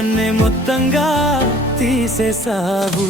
నన్నే మొత్తంగా తీసేసావు.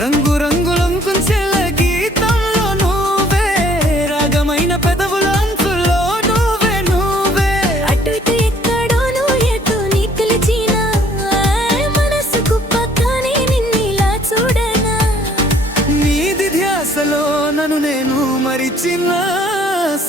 రంగు రంగులంకు చెల్ల గీతంలో నువ్వే, రాగమైన పెదవుల అంచులో నువ్వే నువ్వే. అటు ఇటు ఎక్కడో నువ్వు ఎటు నీ పిలిచిన మనసుకు పక్కనే నిన్నిలా చూడనా. నీది ధ్యాసలో నన్ను నేను మరిచిన,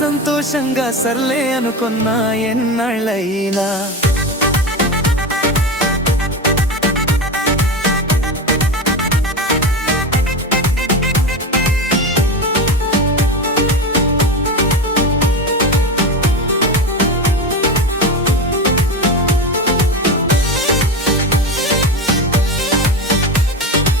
సంతోషంగా సర్లే అనుకున్నా ఎన్నాళ్ళైనా.